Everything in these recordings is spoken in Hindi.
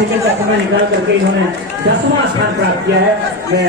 सेकंड का समय निकाल करके इन्होंने 10वां स्थान प्राप्त किया है। मैं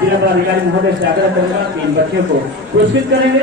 जिला पदाधिकारी महोदय से आग्रह करूंगा कि इन बच्चियों को पुरस्कृत करेंगे।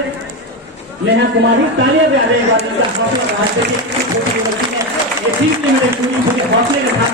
नेहा कुमारी तालियां बजा रहे हैं, हौसला बढ़ाते हैं। छोटी बच्ची ने ये 3 किलोमीटर पूरी हौसले के साथ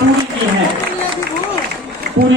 पूरी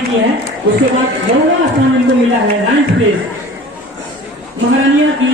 की है। उसके बाद 9वां स्थान इनको मिला है 9th प्लेस महारानिया की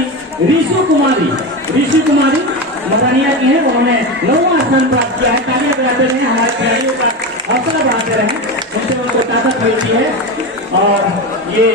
ऋषि कुमारी महारानिया की है। उन्होंने 9वां स्थान प्राप्त किया है। तालियां बजाते रहे, हमारे खिलाड़ियों का हौसला बढ़ाते रहे, उनसे उनको ताकत मिलती है। और ये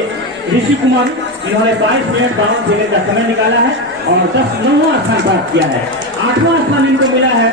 ऋषि कुमारी इन्होंने 22 मिनट 52 सेकंड का समय निकाला है और 9वां स्थान प्राप्त किया है। 8वां स्थान इनको मिला है।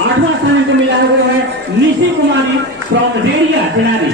8वां स्थान इनको मिला है वो है निशी कुमारी फ्रॉम रेडिया चेनारी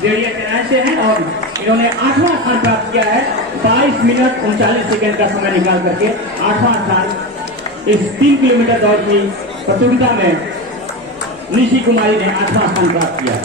से है और इन्होंने 8वां स्थान प्राप्त किया है। 22 मिनट 39 सेकंड का समय निकाल करके 8वां स्थान इस 3 किलोमीटर दौड़ की प्रतियोगिता में निशी कुमारी ने 8वां स्थान प्राप्त किया है।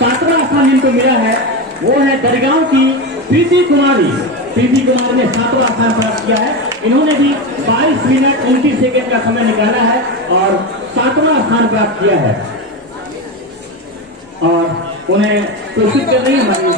7वां स्थान इनको मिला है वो है दरगांव की प्रीति कुमारी ने 7वां स्थान प्राप्त किया है। इन्होंने भी 22 मिनट 29 सेकंड का समय निकाला है और 7वां स्थान प्राप्त किया है। और उन्हें पुरस्कृत कर रही है हमारी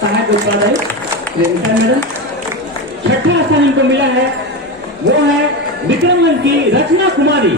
सहायक उत्पादक मैडम। 6वां स्थान इनको मिला है वो है विक्रमगंज की रचना कुमारी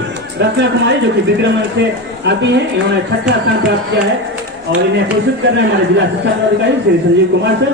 जो कि विक्रमगंज से आती है। इन्होंने 6वां स्थान प्राप्त किया है और इन्हें पुरस्कृत कर रहे हैं हमारे जिला शिक्षा पदाधिकारी श्री संजीव कुमार सर।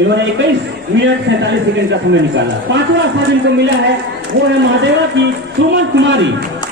इन्होंने 21 मिनट 47 सेकंड का समय निकाला। 5वां स्थान इनको मिला है वो है महादेवा की सुमन कुमारी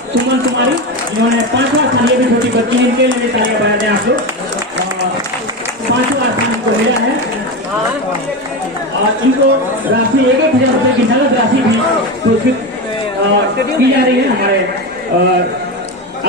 इन्होंने 5वां स्थान, ये भी छोटी बच्ची है, इनके लिए तालियां बजा दें आप लोग। 5वां स्थान इनको मिला है और इनको राशि 1,000 रुपए की नगद राशि भी पुरस्कृत की जा रही है। हमारे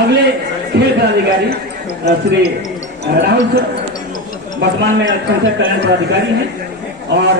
अगले खेल पदाधिकारी श्री राहुल सर वर्तमान में अल्पसंख्यक कल्याण पदाधिकारी हैं और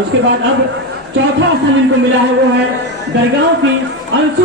उसके बाद अब 4था स्थान इनको मिला है वो है दरगांव की अंशु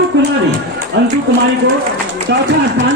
कुमारी को 4था स्थान।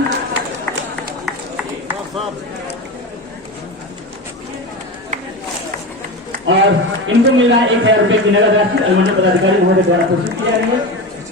और इनको मिल रहा है 1,000 रुपए की नगद राशि अनुमंडल पदाधिकारी महोदय द्वारा पुरस्कृत की जा रही है।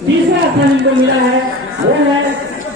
3रा स्थान इनको मिला है वो है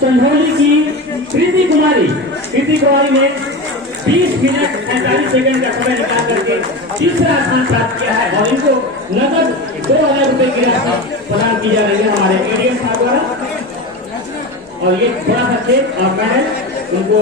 संझौली की प्रीति कुमारी ने 20 मिनट 45 सेकंड का समय निकाल करके 3रा स्थान प्राप्त किया है और इनको नगद 2,000 रुपए की राशि प्रदान की जा रही है हमारे एडीएम साहब द्वारा। और ये थोड़ा सा चेक और मेडल उनको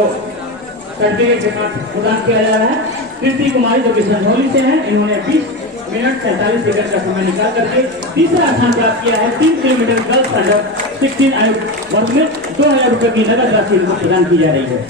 सर्टिफिकेट के साथ प्रदान किया जा रहा है। प्रीति कुमारी जो कि संझौली से है, इन्होंने 20 मिनट 47 सेकंड का समय निकाल करके 3रा स्थान प्राप्त किया है। 3 किलोमीटर गर्ल्स अंडर 16 आयु वर्ग में 2,000 रुपए की नगद राशि प्रदान की जा रही है।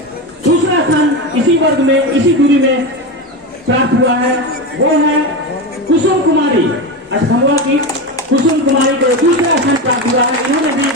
दूसरा स्थान इसी वर्ग में इसी दूरी में प्राप्त हुआ है वो है कुसुम कुमारी अठभंगवा की को दूसरा स्थान प्राप्त हुआ है। इन्होंने भी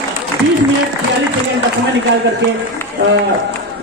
20 मिनट 46 सेकंड का समय निकाल करके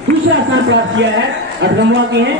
दूसरा स्थान प्राप्त किया है। अठभंगवा की है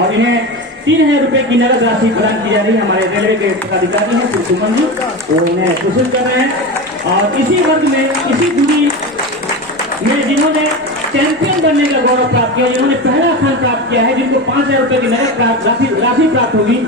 और इन्हें 3,000 रुपए की नगद राशि प्रदान की जा रही है। हमारे रेलवे के पदाधिकारी हैं श्री सुमन जी, वो उन्हें पुरस्कृत कर रहे हैं। और इसी वर्ग में इसी दूरी में जिन्होंने चैंपियन बनने का गौरव प्राप्त किया, जिन्होंने पहला स्थान प्राप्त किया है, जिनको 5,000 रुपए की नगद राशि प्राप्त होगी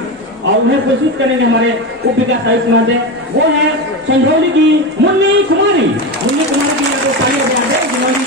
और उन्हें पुरस्कृत करेंगे हमारे उप विकास आयुक्त महोदय, वो है संझौली की मुन्नी कुमारी की जिन्होंने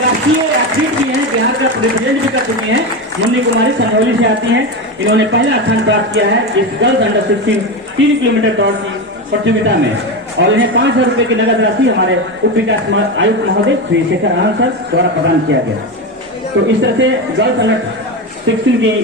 राष्ट्रीय एथलीट भी हैं, बिहार का रिप्रेजेंट भी कर चुकी हैं। मुन्नी कुमारी संझौली से आती हैं। इन्होंने पहला स्थान प्राप्त किया है इस गर्ल्स अंडर 16 3 किलोमीटर दौड़ की प्रतियोगिता में और इन्हें 5,000 रुपए की नगद राशि हमारे उप विकास आयुक्त महोदय श्री शेखर आनंद सर द्वारा प्रदान किया गया। तो इस तरह से गर्ल्स अंडर 16 की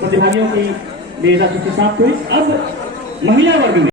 प्रतिभागियों की मेधा सूची समाप्त हुई। अब महिला वर्ग में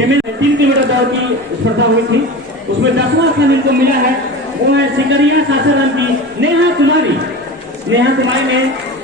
में 3 किलोमीटर दौड़ की स्पर्धा हुई थी, उसमें 10वां स्थान इनको मिला है वो है सिकरिया सासाराम की नेहा कुमारी ने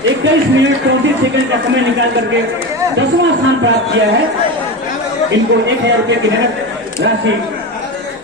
21 मिनट 34 सेकंड का समय निकाल करके 10वां स्थान प्राप्त किया है। इनको 1000 रुपये की नगद राशि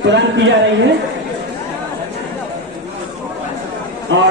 प्रदान की जा रही है। और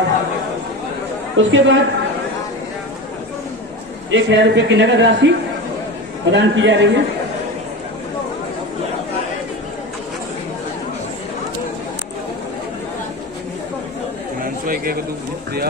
उसके बाद 1000 रुपये की नगद राशि प्रदान की जा रही है।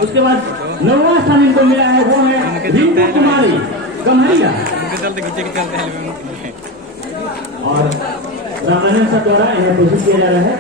उसके बाद 9वां स्थान इनको मिला है, वो है रिंकू कुमारी गम्हरिया। और रामानंद सर द्वारा यह घोषित किया जा रहा है।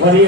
और ये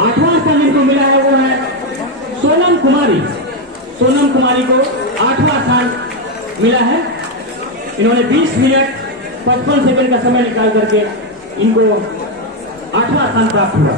8वां स्थान इनको मिला है, वो है सोनम कुमारी। सोनम कुमारी को 8वां स्थान मिला है। इन्होंने 20 मिनट 55 सेकंड का समय निकाल करके इनको 8वां स्थान प्राप्त हुआ।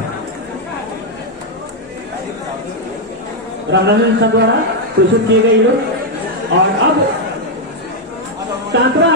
रामानंद सर द्वारा घोषित किए गए लोग। और अब 7वां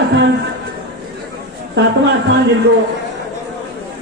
स्थान जिनको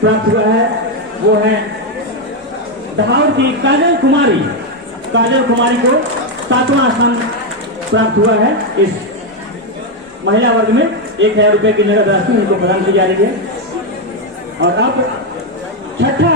प्राप्त हुआ है, वो है दहाड़ की काजल कुमारी। काजल कुमारी को 7वां स्थान प्राप्त हुआ है। इस महिला वर्ग में 1000 रुपये की नगद राशि उनको प्रदान की जा रही है। और अब छठा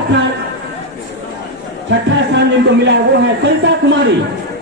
स्थान जिनको मिला है, वो है सरिता कुमारी।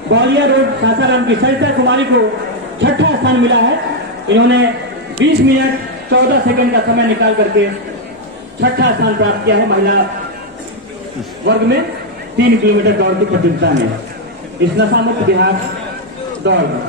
ग्वालियर रोड सासाराम की सरिता कुमारी को 6ठा स्थान मिला है। इन्होंने 20 मिनट 14 सेकंड का समय निकाल करके 6ठा स्थान प्राप्त किया है महिला वर्ग में 3 किलोमीटर दौड़ की प्रतियोगिता में, इस नशा मुक्त बिहार दौड़ में।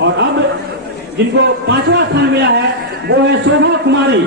और अब जिनको 5वां स्थान मिला है, वो है शोभा कुमारी।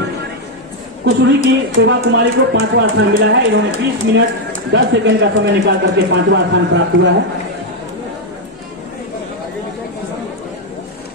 कुसुरी की शोभा कुमारी को 5वां स्थान मिला है। इन्होंने 20 मिनट 10 सेकंड का समय निकाल करके 5वां स्थान प्राप्त हुआ है।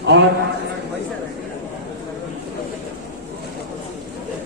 और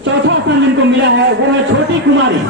चौथा स्थान जिनको मिला है, वो है छोटी कुमारी।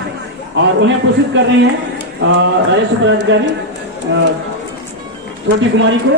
और उन्हें पुरस्कृत कर रही है राजस्व पदाधिकारी छोटी कुमारी को।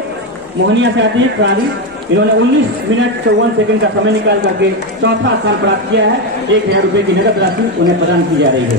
मोहनिया से आती है प्राणी। इन्होंने 19 मिनट 54 सेकंड का समय निकाल करके 4था स्थान प्राप्त किया है। 1000 रुपये की नगद राशि उन्हें प्रदान की जा रही है।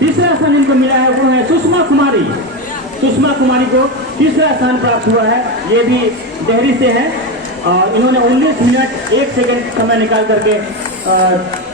तीसरा स्थान इनको मिला है, वो है सुषमा कुमारी। सुषमा कुमारी को तीसरा स्थान प्राप्त हुआ है। ये भी देहरी से है। और इन्होंने 19 मिनट 1 सेकंड समय निकाल करके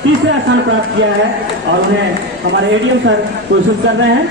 तीसरा स्थान प्राप्त किया है। और उन्हें हमारे एडीएम सर पुरस्कृत कर रहे हैं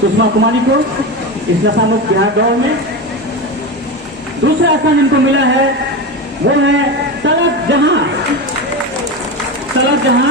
सुषमा कुमारी को इस नशा मुक्त बिहार दौड़ में। दूसरा स्थान इनको मिला है, वो है तलब जहां। तलब जहां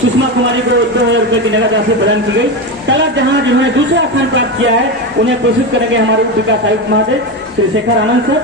सुषमा कुमारी को 2000 रुपये की नगद राशि प्रदान की गई। तलब जहां जिन्होंने दूसरा स्थान प्राप्त किया है, उन्हें पुरस्कृत करेंगे हमारे उप विकास आयुक्त महोदय श्री शेखर आनंद सर।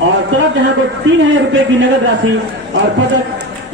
और तलब जहां को 3000 रुपये की नगद राशि और पदक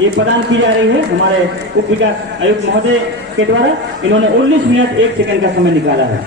ये प्रदान की जा रही है हमारे उप विकास आयुक्त महोदय के द्वारा। इन्होंने 19 मिनट 1 सेकंड का समय निकाला है।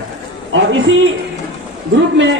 और इसी ग्रुप में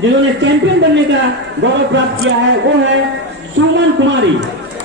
जिन्होंने चैंपियन बनने का गौरव प्राप्त किया है, वो है सुमन कुमारी।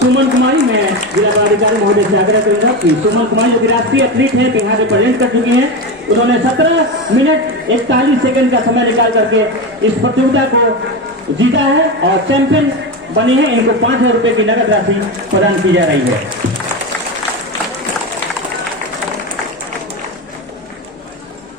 सुमन कुमारी, मैं जिला पदाधिकारी महोदय से आग्रह करूंगा कि सुमन कुमारी जो कि राष्ट्रीय एथलीट है, बिहार रिप्रेजेंट कर चुकी हैं, उन्होंने 17 मिनट 41 सेकंड का समय निकाल करके इस प्रतियोगिता को जीता है और चैंपियन बनी है। इनको 5000 रुपये की नगद राशि प्रदान की जा रही है।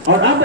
और अब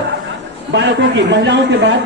बालकों की, महिलाओं के बाद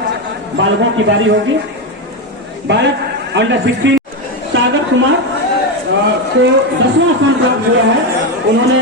बालकों की बारी होगी। बालक अंडर 16 सागर कुमार को 10वां स्थान प्राप्त हुआ है। उन्होंने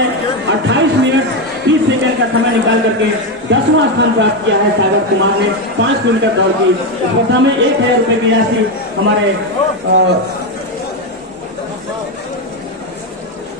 28 मिनट 30 सेकंड का समय निकाल करके 10वां स्थान प्राप्त किया है। सागर कुमार ने 5 किलोमीटर दौड़ की स्पर्धा में 1000 रुपये की राशि हमारे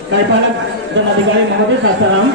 कार्यपालक दंडाधिकारी महोदय सासाराम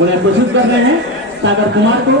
उन्हें पुरस्कृत कर रहे हैं। सागर कुमार को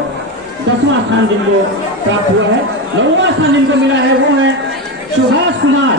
10वां स्थान जिनको प्राप्त हुआ है। 9वां स्थान जिनको मिला है, वो है सुभाष कुमार।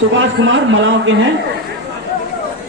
सुभाष कुमार मलाव के हैं।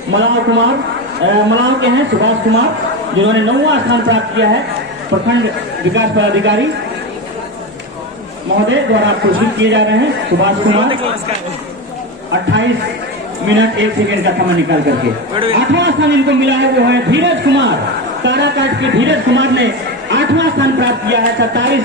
मलाव के हैं सुभाष कुमार, जिन्होंने 9वां स्थान प्राप्त किया है। प्रखंड विकास पदाधिकारी महोदय द्वारा पुरस्कृत किए जा रहे हैं सुभाष कुमार 28 मिनट 1 सेकंड का समय निकाल करके। 8वां स्थान इनको मिला है, वो है धीरज कुमार। काराकाट के धीरज कुमार ने 8वां स्थान प्राप्त किया है। 27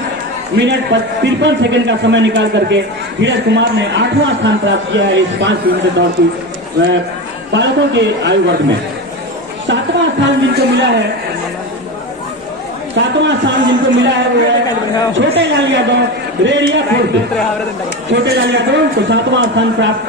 मिनट 53 सेकंड का समय निकाल करके धीरज कुमार ने 8वां स्थान प्राप्त किया है इस 5 किलोमीटर दौड़ की बालकों के आयु वर्ग में। 7वां स्थान जिनको मिला है, 7वां स्थान जिनको मिला है वो है छोटे लाल यादव रेडिया खुर्द। छोटे लाल यादव को 7वां स्थान प्राप्त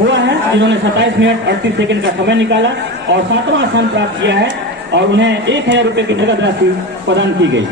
हुआ है, जिन्होंने 27 मिनट 38 सेकंड का समय निकाला और 7वां स्थान प्राप्त किया है और उन्हें 1000 रुपए की नगद राशि प्रदान की गई।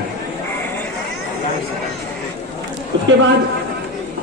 उसके बाद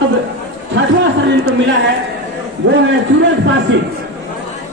अब 6वां स्थान जिनको मिला है वो है सूरज पासी।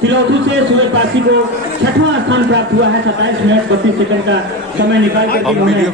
तिलौथू से सूरज पासी को 6वां स्थान प्राप्त हुआ है, 27 मिनट 32 सेकंड का समय निकाल कर उन्होंने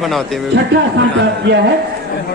6वां स्थान प्राप्त किया है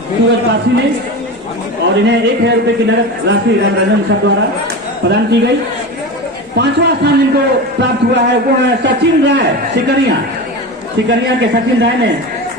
सूरज पासी ने और इन्हें 1000 रुपए की नगद राशि रामराजन साहब द्वारा प्रदान की गई। 5वां स्थान जिनको प्राप्त हुआ है वो है सचिन राय सिकरिया। सिकरिया के सचिन राय ने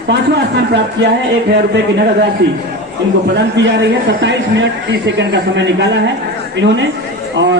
5वां स्थान प्राप्त किया है, 1000 रुपए की नगद राशि इनको प्रदान की जा रही है। 27 मिनट 30 सेकंड का समय निकाला है इन्होंने और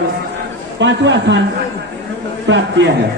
5वां स्थान प्राप्त किया है।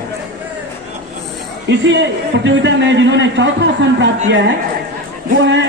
इसी प्रतियोगिता में जिन्होंने 4था स्थान प्राप्त किया है वो है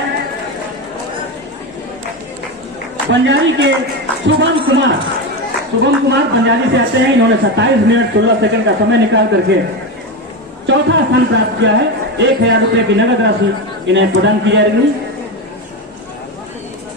बंजारी के शुभम कुमार। शुभम कुमार बंजारी से आते हैं, इन्होंने 27 मिनट 16 सेकंड का समय निकाल करके 4था स्थान प्राप्त किया है। 1000 रुपए की नगद राशि इन्हें प्रदान की जा रही है।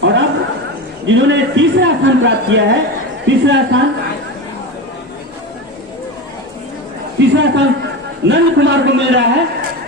और अब जिन्होंने 3रा स्थान प्राप्त किया है, 3रा स्थान नंद कुमार को मिल रहा है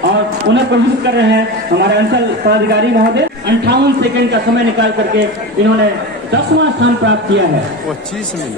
और उन्हें प्रस्तुत कर रहे हैं हमारे अंचल पदाधिकारी महोदय। 58 सेकंड का समय निकाल करके इन्होंने 10वां स्थान प्राप्त किया है। 25 मिनट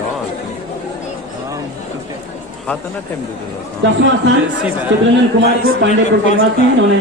10वां स्थान चित्रंजन कुमार को पांडेपुर के निवासी हैं, इन्होंने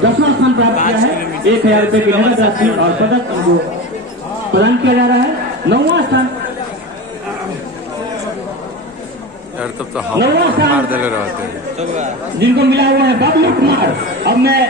10वां स्थान प्राप्त किया है। 1000 रुपए की नगद राशि और पदक उनको प्रदान किया जा रहा है। 9वां स्थान यार तब तो हम मार दे रहते हैं जिनको मिला हुआ है बबलू कुमार। अब मैं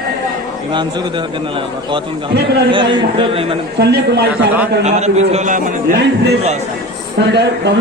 हिमांशु को देख करने लगा कौतुन का संजय कुमार बबलू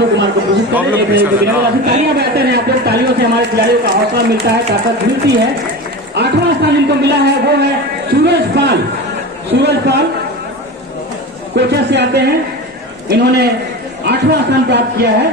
कुमार को तालियां बजाते हैं आप लोग। तालियों से हमारे खिलाड़ियों का हौसला मिलता है, ताकत मिलती है। 8वां स्थान जिनको मिला है वो है सूरज पाल। सूरज पाल कोचा से आते हैं, इन्होंने 8वां स्थान प्राप्त किया है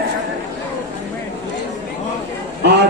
और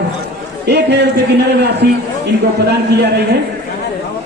1000 रुपए की नगद राशि इनको प्रदान की जा रही है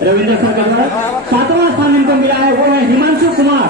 रविंद्र सर के द्वारा। 7वां स्थान इनको मिला है वो है हिमांशु कुमार।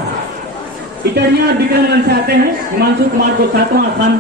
इटरिया विक्रमगंज से आते हैं, हिमांशु कुमार को 7वां स्थान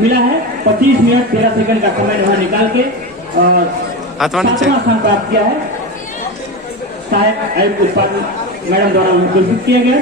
मिला है। 25 मिनट 13 सेकंड का समय वहां निकाल के और 7वां स्थान प्राप्त किया है। सहायक आयुक्त उत्पादन मैडम द्वारा घोषित किया गया।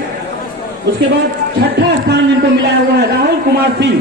उसके बाद 6ठा स्थान जिनको मिला है वो है राहुल कुमार सिंह।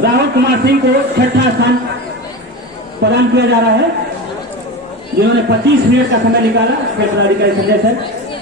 राहुल कुमार सिंह को 6ठा स्थान प्रदान किया जा रहा है, जिन्होंने 25 मिनट का समय निकाला। खेल पदाधिकारी संजय सर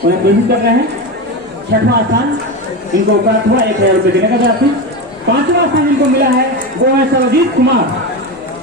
उन्हें घोषित कर रहे हैं। 6वां स्थान इनको प्राप्त हुआ, 1000 रुपए की नगद राशि। 5वां स्थान जिनको मिला है वो है सर्वजीत कुमार।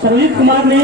सर्वजीत कुमार ने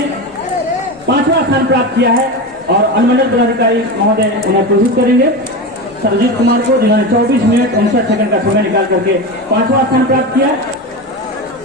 5वां स्थान प्राप्त किया है और अनुमंडल पदाधिकारी महोदय उन्हें घोषित करेंगे। सर्वजीत कुमार को जिन्होंने 24 मिनट 59 सेकंड का समय निकाल करके 5वां स्थान प्राप्त किया।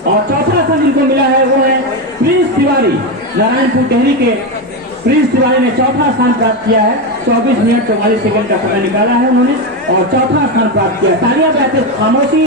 और 4था स्थान जिनको मिला है वो है प्रिंस तिवारी। नारायणपुर टेहरी के प्रिंस तिवारी ने 4था स्थान प्राप्त किया है। 24 मिनट 44 सेकंड का समय निकाला है उन्होंने और 4था स्थान प्राप्त किया। तालियां बजाते खामोशी